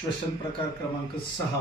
श्वसन प्रकार क्रमांक 6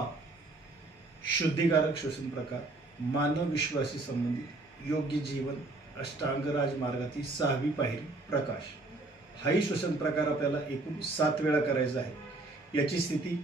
शुद्धिकारक श्वसन प्रकार मानव विश्वाशी संबंधित योग्य जीवन अष्टांग राजमार्गातील 6वी पायरी प्रकाश। हाही श्वसन प्रकार आपल्याला एकूण 7 वेळा करायचा आहे। याची स्थिती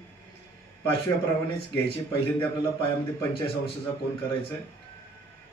5व्या प्रमाणेच घ्यायची। पहिल्यांदा आपल्याला पायामध्ये 45 अंशाचा कोन करायचा आहे।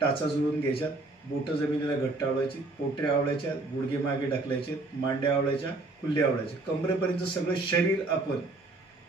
टाचा जुळून घ्यायच्या, बोट जमिनीला घट्ट आवळायची, पोटऱ्या आवळायच्या, गुडघे मागे ढकलायचे, मांड्या आवळायच्या, कुल्ले आवळायचे, कमरेपर्यंत सगळं शरीर आपण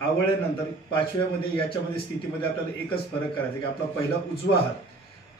आवळल्यानंतर 5व्यामध्ये याच्यामध्ये स्थितीमध्ये आपल्याला एकच फरक करायचा की आपला पहिला उजवा हात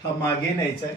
हा मागे न्यायचा आहे,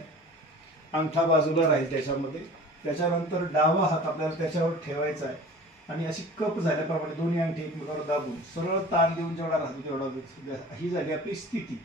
अंगठा बाजूला राहील त्याच्यामध्ये। त्याच्यानंतर डावा हात आपल्याला त्याच्यावर ठेवायचा आहे आणि अशी कप झाल्याप्रमाणे दोन्ही अंगठी एकमेकांवर दाबून सरळ ताण देऊन जेवढा राहतो तेवढा। ही झाली आपली स्थिती।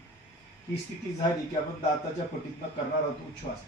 ही स्थिती झाली की आपण दाताच्या पटीतनं करणार आहोत उच्छ्वास।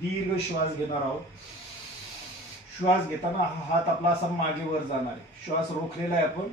दीर्घ श्वास घेणार आहोत। श्वास घेताना हा हात आपला असा मागे वर जाणार आहे। श्वास रोखलेला आहे आपण।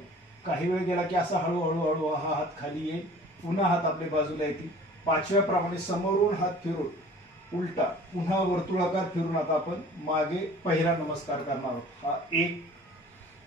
काही वेळ गेला की असा हळूहळू हळू हा हात खाली येईल, पुन्हा हात आपल्या बाजूला येतील। 5व्या प्रमाणे समोरून हात फिरून उलटा पुन्हा वर्तुळाकार फिरून आता आपण मागे पहिला नमस्कार करणार आहोत। हा 1,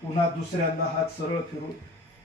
पुन्हा दुसऱ्यांदा हात सरळ फिरून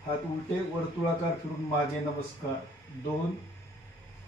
हात उलटे वर्तुळाकार फिरून मागे नमस्कार 2,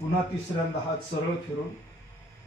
पुन्हा तिसऱ्यांदा हात सरळ फिरून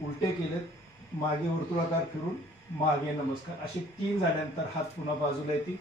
उलटे केलेत मागे वर्तुळाकार फिरून मागे नमस्कार। असे 3 झाल्यानंतर हात पुन्हा बाजूला येतील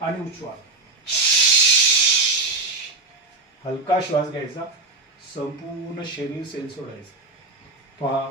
आणि उच्छ्वास। हलका श्वास घ्यायचा, संपूर्ण शरीर सेल सोडायचं। पहा,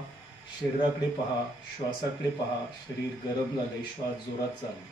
शरीराकडे पहा, श्वासाकडे पहा। शरीर गरम झाले, श्वास जोरात चालला।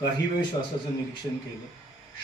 काही वेळ श्वासाचं निरीक्षण केलं,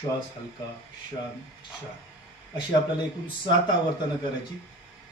श्वास हलका, शांत शांत। अशी आपल्याला एकूण 7 आवर्तनं करायची।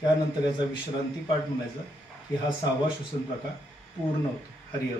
त्यानंतर याचा विश्रांती पाठ म्हणायचा की हा 6वा श्वसन प्रकार पूर्ण होतो। हरिहर।